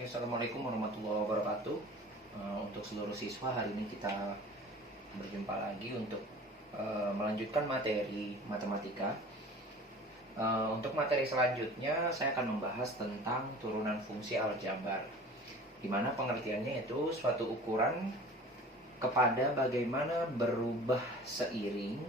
Assalamualaikum warahmatullahi wabarakatuh. Untuk seluruh siswa, hari ini kita berjumpa lagi untuk melanjutkan materi matematika. Untuk materi selanjutnya, saya akan membahas tentang turunan fungsi aljabar, di mana pengertiannya itu suatu ukuran kepada bagaimana berubah seiring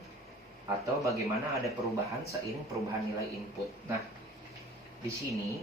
atau bagaimana ada perubahan seiring perubahan nilai input. Nah, di sini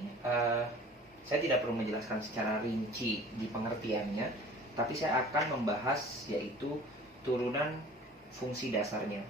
saya tidak perlu menjelaskan secara rinci di pengertiannya, tapi saya akan membahas yaitu turunan fungsi dasarnya.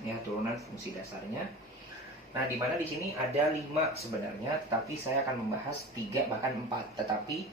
Ya, turunan fungsi dasarnya. Nah, di mana di sini ada 5 sebenarnya, tetapi saya akan membahas 3 bahkan 4. Tetapi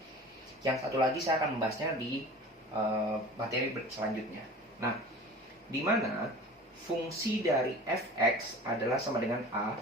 yang satu lagi saya akan membahasnya di materi selanjutnya. Nah, di mana fungsi dari fx adalah sama dengan a,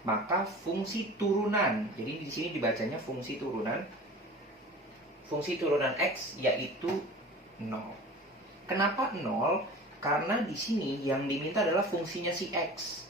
maka fungsi turunan, jadi di sini dibacanya fungsi turunan x yaitu 0. Kenapa 0? Karena di sini yang diminta adalah fungsinya si x.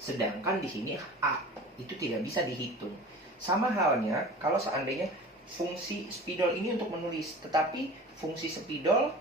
Sedangkan di sini a itu tidak bisa dihitung. Sama halnya kalau seandainya fungsi spidol ini untuk menulis, tetapi fungsi spidol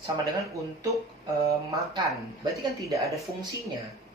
sama dengan untuk makan, berarti kan tidak ada fungsinya.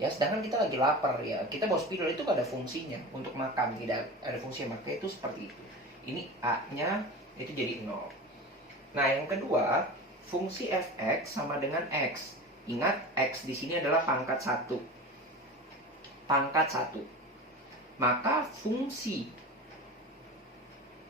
Ya, sedangkan kita lagi lapar ya, kita bawa spidol itu ada fungsinya untuk makan, tidak ada fungsinya, maka itu seperti itu. Ini a-nya itu jadi 0. Nah, yang kedua, fungsi fx sama dengan x. Ingat, x di sini adalah pangkat 1. Pangkat 1. Maka fungsi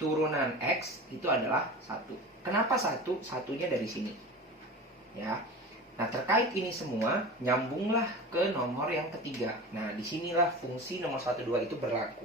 turunan x itu adalah 1. Kenapa 1? Satunya dari sini. Ya. Nah, terkait ini semua, nyambunglah ke nomor yang ketiga. Nah, disinilah fungsi nomor 1, 2 itu berlaku.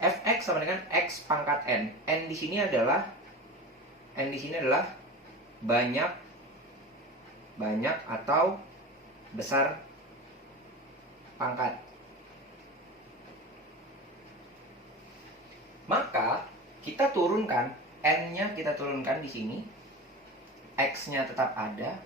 Fx sama dengan x pangkat n. N di sini adalah banyak atau besar pangkat. Maka kita turunkan n-nya, kita turunkan di sini. X-nya tetap ada.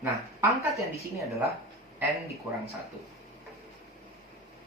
Nah, pangkat yang di sini adalah n dikurang 1.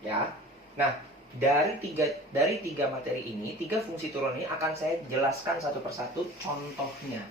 Ya. Nah, dari tiga materi ini, 3 fungsi turun ini akan saya jelaskan satu persatu contohnya.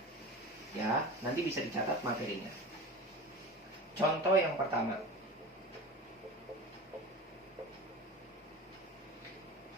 Ya, nanti bisa dicatat materinya. Contoh yang pertama.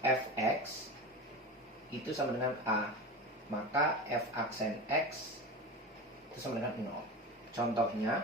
Fx itu sama dengan a. Maka f aksen x itu sama dengan 0. Contohnya,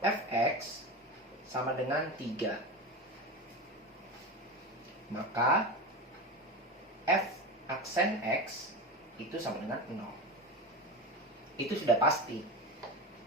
fx sama dengan 3. Maka f aksen x itu sama dengan 0. Itu sudah pasti.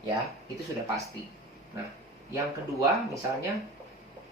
Ya, itu sudah pasti. Nah, yang kedua misalnya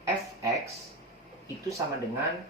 fx itu sama dengan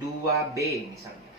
2b misalnya.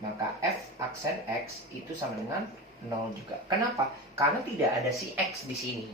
Maka f aksen x itu sama dengan 0 juga. Kenapa? Karena tidak ada si x di sini.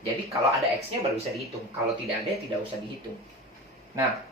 Jadi kalau ada x-nya baru bisa dihitung. Kalau tidak ada, tidak usah dihitung. Nah,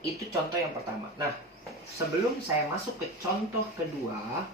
itu contoh yang pertama. Nah, sebelum saya masuk ke contoh kedua,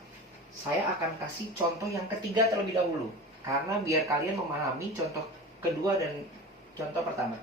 saya akan kasih contoh yang ketiga terlebih dahulu. Karena biar kalian memahami contoh kedua dan contoh pertama.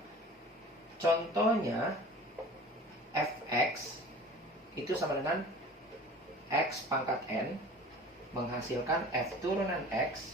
Contohnya, fx itu sama dengan x pangkat n menghasilkan f turunan x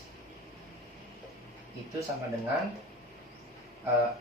itu sama dengan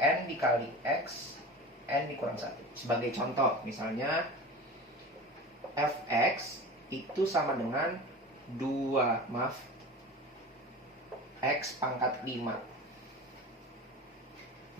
n dikali x, n dikurang 1. Sebagai contoh, misalnya fx itu sama dengan x pangkat 5.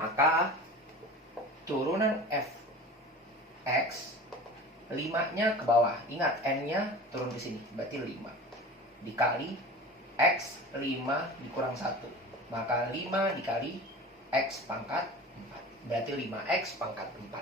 Maka turunan fx 5-nya ke bawah. Ingat, n-nya turun ke sini. Berarti 5. Dikali x 5 dikurang 1. Maka 5 dikali x pangkat 4. Berarti 5x pangkat 4.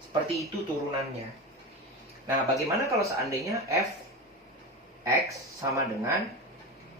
Seperti itu turunannya. Nah, bagaimana kalau seandainya fx sama dengan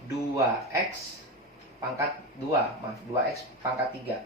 2x pangkat 2x pangkat 3.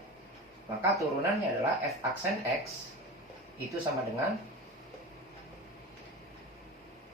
Maka turunannya adalah f aksen x itu sama dengan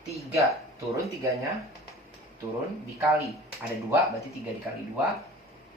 3, turun 3-nya turun dikali, ada 2 berarti 3 dikali 2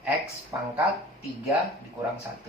x pangkat 3 dikurang 1.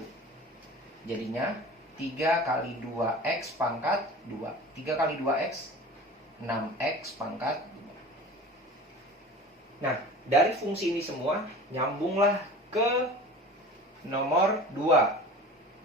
Jadinya 3 kali 2x pangkat 2. 3 kali 2x, 6x pangkat 2. Nah, dari fungsi ini semua, nyambunglah ke nomor 2.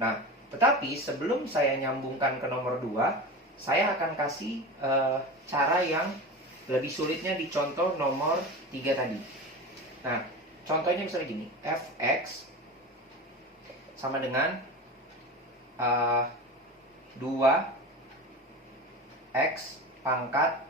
Nah, tetapi sebelum saya nyambungkan ke nomor 2, saya akan kasih cara yang lebih sulitnya di contoh nomor 3 tadi. Nah, contohnya misalnya gini, fx sama dengan 2x pangkat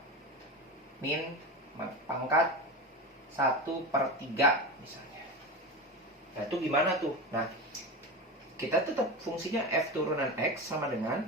pangkat 1/3 misalnya. Nah, itu gimana tuh? Nah, kita tetap fungsinya f turunan x sama dengan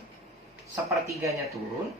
1/3-nya turun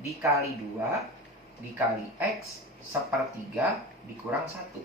dikali 2 dikali x 1/3 dikurang 1.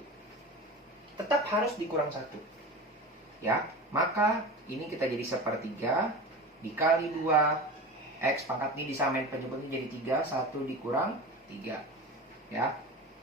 Tetap harus dikurang 1. Ya, maka ini kita jadi 1/3 dikali 2 x pangkat ini disamain penyebutnya jadi 3, 1 dikurang 3. Ya,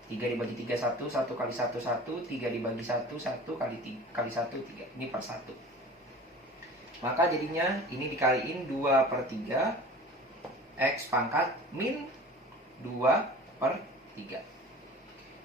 3 dibagi 3 1, 1 kali 1 1, 3 dibagi 1 1 kali 1 3. Ini per 1. Maka jadinya ini dikaliin 2/3 x pangkat min 2/3.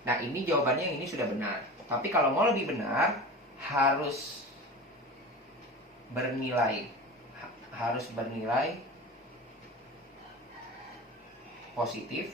Nah, ini jawabannya yang ini sudah benar. Tapi kalau mau lebih benar, harus bernilai positif.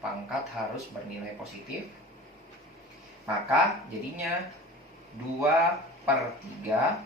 Pangkat harus bernilai positif. Maka jadinya 2/3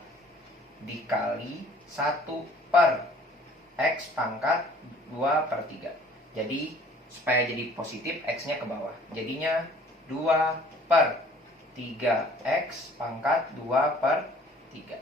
dikali 1/x pangkat 2/3. Jadi supaya jadi positif, x-nya ke bawah. Jadinya 2/3x pangkat 2/3.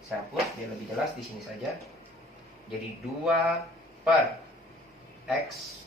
Saya hapus biar lebih jelas di sini saja. Jadi 3x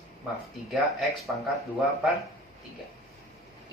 pangkat 2/3.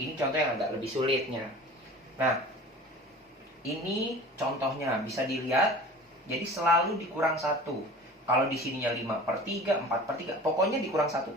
Ini contoh yang agak lebih sulitnya. Nah, ini contohnya bisa dilihat. Jadi selalu dikurang 1. Kalau di sininya 5/3, 4/3, pokoknya dikurang 1.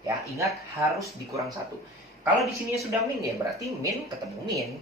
Ya, ingat harus dikurang 1. Kalau di sininya sudah min, ya berarti min ketemu min.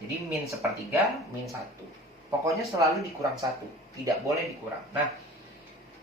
Jadi min 1/3, min 1. Pokoknya selalu dikurang 1. Tidak boleh dikurang. Nah,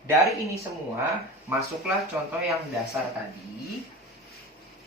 dari ini semua, masuklah contoh yang dasar tadi.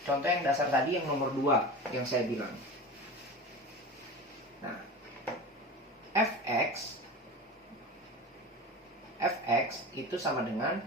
Contoh yang dasar tadi yang nomor 2 yang saya bilang. Nah, fx itu sama dengan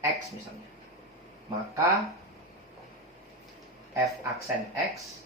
x misalnya. Maka f aksen x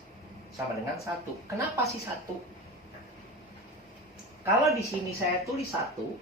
sama dengan 1. Kenapa sih 1? Kalau di sini saya tulis 1,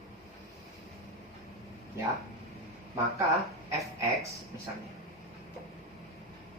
ya, maka fx misalnya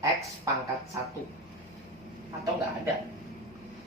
x pangkat 1 atau nggak ada.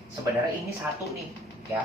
Sebenarnya ini 1 nih, ya.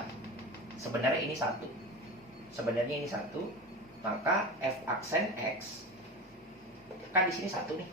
Sebenarnya ini 1. Maka f aksen x kan di sini 1 nih.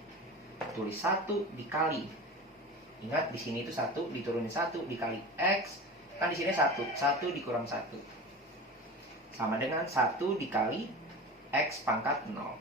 Tulis 1 dikali. Ingat di sini itu 1 diturunin 1 dikali x. Kan di sini 1 dikurang 1 sama dengan 1 dikali x pangkat 0.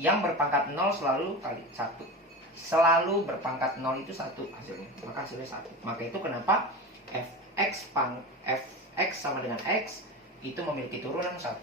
Yang berpangkat 0 selalu kali 1. Selalu berpangkat 0 itu 1 hasilnya. Maka hasilnya 1. Maka itu kenapa fx sama dengan x itu memiliki turunan 1.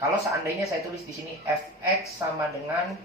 Kalau seandainya saya tulis di sini fx sama dengan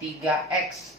3x,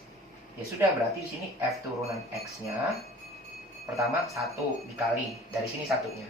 ya sudah, berarti di sini f turunan x-nya pertama 1 dikali, dari sini 1-nya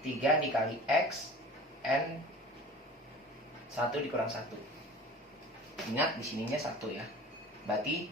3 dikali x n 1 dikurang 1. Ingat di sininya 1 ya. Berarti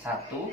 1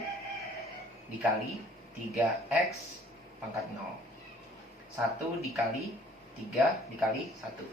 dikali 3x pangkat 0. 1 dikali 3 dikali 1.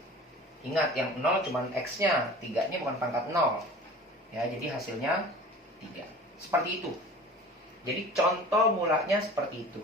Ingat yang 0 cuma x-nya, 3-nya bukan pangkat 0. Ya, jadi hasilnya 3. Seperti itu. Jadi contoh mulanya seperti itu.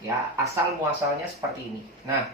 Ya, asal muasalnya seperti ini. Nah,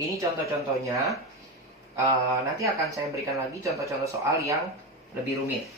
ini contoh-contohnya. Nanti akan saya berikan lagi contoh-contoh soal yang lebih rumit.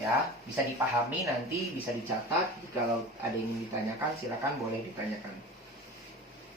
Ya, bisa dipahami nanti, bisa dicatat. Kalau ada yang ditanyakan, silakan boleh ditanyakan.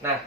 Nah,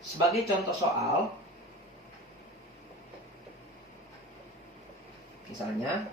sebagai contoh soal, misalnya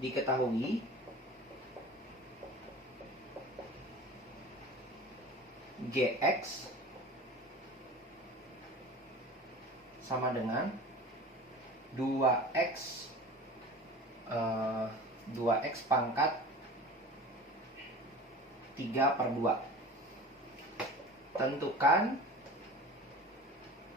diketahui Gx sama dengan 2x 2x pangkat 3/2. Tentukan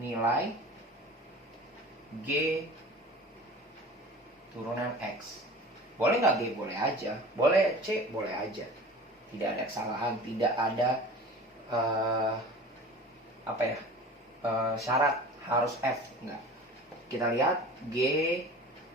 nilai G turunan X. Boleh nggak G? Boleh aja. Boleh C? Boleh aja. Tidak ada kesalahan, tidak ada syarat harus F. Enggak. Kita lihat G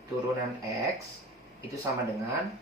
turunan X itu sama dengan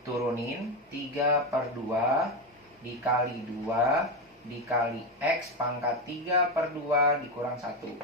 turunin 3/2 dikali 2 dikali X pangkat 3/2 dikurang 1.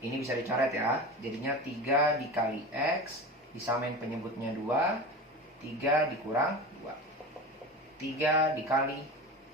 Ini bisa dicoret ya. Jadinya 3 dikali X disamain penyebutnya 2, 3 dikurang 2. 3 dikali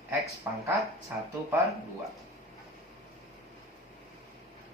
X pangkat 1/2.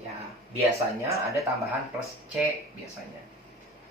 Ya, biasanya ada tambahan plus C biasanya.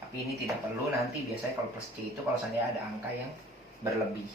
Tapi ini tidak perlu, nanti biasanya kalau plus C itu kalau seandainya ada angka yang berlebih.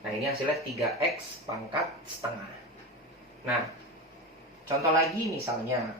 Nah, ini hasilnya 3x pangkat setengah. Nah, contoh lagi misalnya,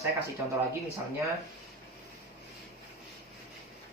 saya kasih contoh lagi misalnya,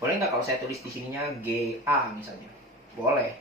boleh nggak kalau saya tulis di sininya GA misalnya? Boleh,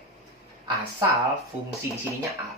asal fungsi di sininya A.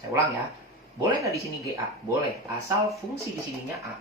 Saya ulang ya, boleh nggak di sini GA? Boleh, asal fungsi di sininya A.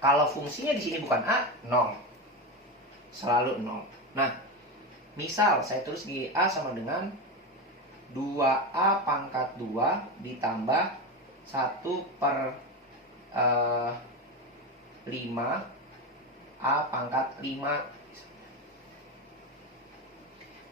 Kalau fungsinya di sini bukan A, 0. Selalu 0. Nah, misal saya tulis GA sama dengan 2A pangkat 2 ditambah 1/5 A pangkat 5.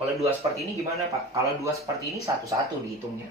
Kalau 2 seperti ini gimana Pak? Kalau 2 seperti ini satu-satu dihitungnya.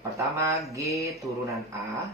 Pertama G turunan A,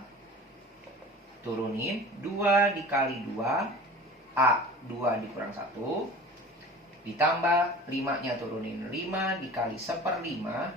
turunin 2 dikali 2 A 2 dikurang 1 ditambah 5 nya turunin 5 dikali 1/5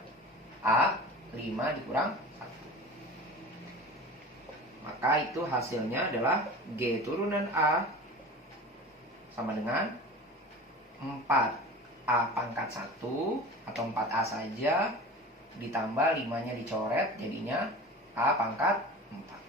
A 5 dikurang 1. Maka itu hasilnya adalah G turunan A sama dengan 4A pangkat 1 atau 4A saja ditambah 5 nya dicoret jadinya A pangkat 4.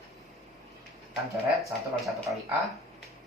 Kan coret 1 kali 1 kali A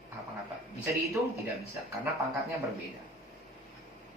pangkat 4. Bisa dihitung? Tidak bisa, karena pangkatnya berbeda.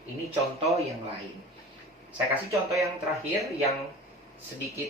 Ini contoh yang lain. Saya kasih contoh yang terakhir yang sedikit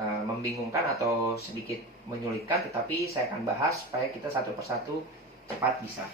membingungkan atau sedikit menyulitkan, tetapi saya akan bahas supaya kita satu persatu cepat bisa.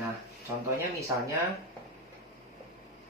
Nah, contohnya misalnya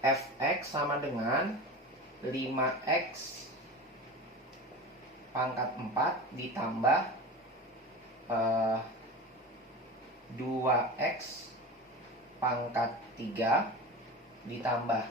fx sama dengan 5x pangkat 4 ditambah 2x pangkat 3 ditambah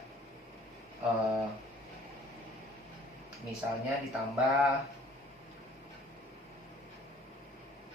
misalnya ditambah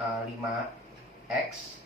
5x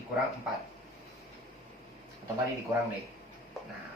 dikurang 4 atau tadi dikurang deh. Nah,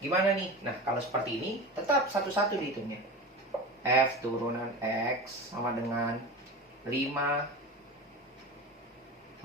gimana nih? Nah, kalau seperti ini tetap satu-satu dihitungnya. F turunan X sama dengan 5,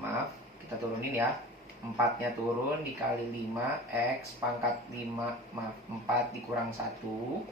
maaf, kita turunin ya, 4 nya turun dikali 5 X pangkat 5, maaf, 4 dikurang 1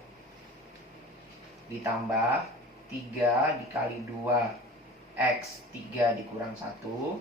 ditambah 3 dikali 2 X 3 dikurang 1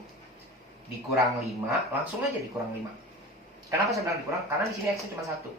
dikurang 5, langsung aja dikurang 5. Kenapa saya bilang dikurang? Karena di sini X nya cuma 1.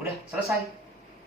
Udah selesai.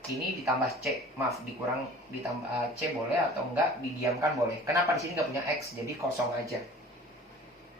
Ini ditambah C, maaf, dikurang ditambah C boleh atau enggak didiamkan boleh. Kenapa di sini nggak punya X, jadi kosong aja.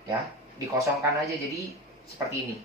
Ya, dikosongkan aja jadi seperti ini.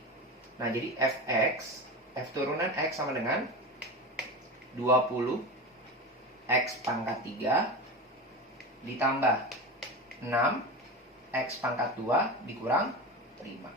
Nah, jadi fx, f turunan x sama dengan 20 x pangkat 3 ditambah 6 x pangkat 2 dikurang 5.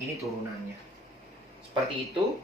Ini turunannya. Seperti itu.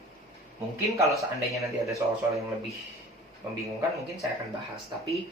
Mungkin kalau seandainya nanti ada soal-soal yang lebih membingungkan, mungkin saya akan bahas. Tapi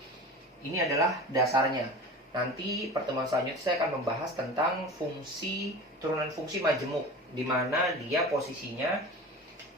ini adalah dasarnya. Nanti pertemuan selanjutnya saya akan membahas tentang fungsi, turunan fungsi majemuk, di mana dia posisinya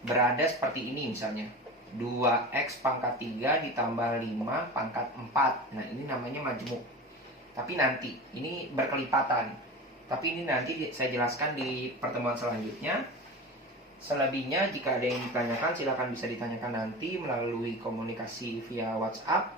berada seperti ini misalnya. 2x pangkat 3 ditambah 5 pangkat 4. Nah, ini namanya majemuk. Tapi nanti, ini berkelipatan. Tapi ini nanti saya jelaskan di pertemuan selanjutnya. Selebihnya jika ada yang ditanyakan silakan bisa ditanyakan nanti melalui komunikasi via WhatsApp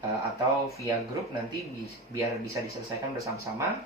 atau via grup nanti biar bisa diselesaikan bersama-sama.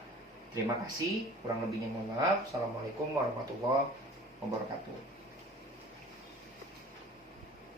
Terima kasih, kurang lebihnya mohon maaf. Assalamualaikum warahmatullahi wabarakatuh.